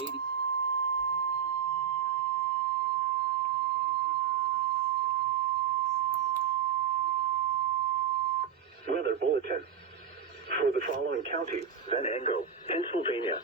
80. Weather Bulletin. For the following county, Venango, Pennsylvania.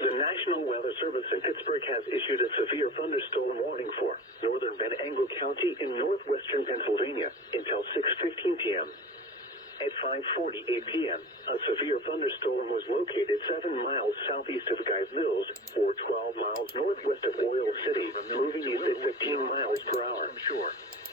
The National Weather Service in Pittsburgh has issued a severe thunderstorm warning for northern Venango County in northwestern Pennsylvania until 6:15 p.m. At 5:48 p.m., a severe thunderstorm was located 7 miles southeast of Guys Mills, or 12 miles northwest of Oil City, moving east at 15 miles per hour.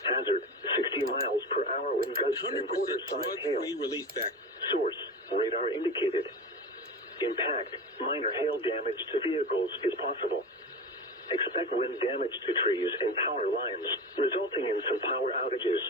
Hazard, 60 miles per hour wind gusts and 100% quarter-size hail. drug-free relief factor. Source, radar indicated. Impact, minor hail damage to vehicles is possible. Expect wind damage to trees and power lines, resulting in some power outages.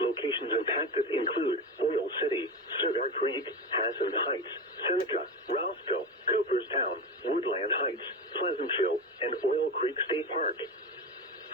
Locations impacted include Oil City, Cigar Creek, Hassan Heights, Seneca, Ralsville, Cooperstown, Woodland Heights, Pleasantville, and Oil Creek State Park.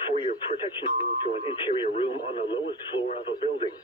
For your protection, move to an interior room on the lowest floor of a building.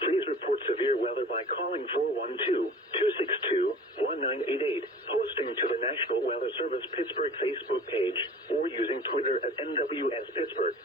Please report severe weather by calling 412-262-1988, posting to the National Weather Service Pittsburgh Facebook page, or using Twitter at NWS Pittsburgh.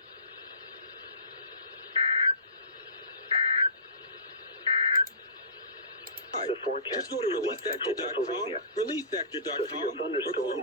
The forecast Just go to for West Central relieffactor.com, Pennsylvania. relieffactor.com, Severe thunderstorm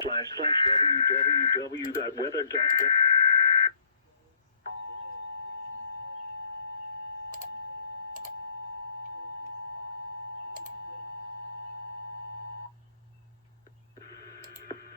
/www.weather.gov.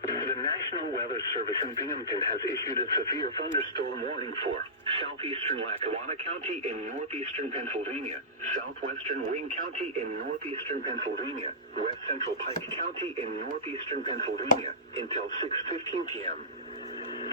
The National Weather Service in Binghamton has issued a severe thunderstorm warning for southeastern Lackawanna County in northeastern Pennsylvania, southwestern Wayne County in northeastern Pennsylvania, west central Pike County in northeastern Pennsylvania until 6:15 p.m.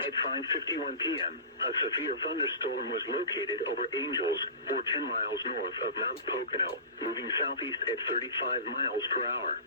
At 5:51 p.m., a severe thunderstorm was located over Angels, or 10 miles north of Mount Pocono, moving southeast at 35 miles per hour.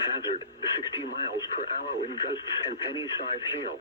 Hazard, 60 miles per hour wind gusts and penny-sized hail.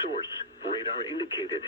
Source, radar indicated.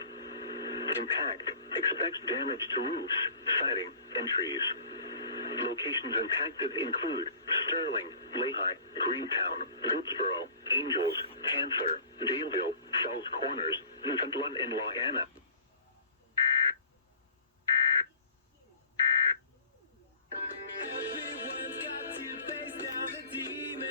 Impact, expects damage to roofs, siding, and trees. Locations impacted include Sterling, Lehigh, Greentown, Goodsboro, Angels, Panther, Daleville, Fells Corners, Newfoundland, and Lyanna.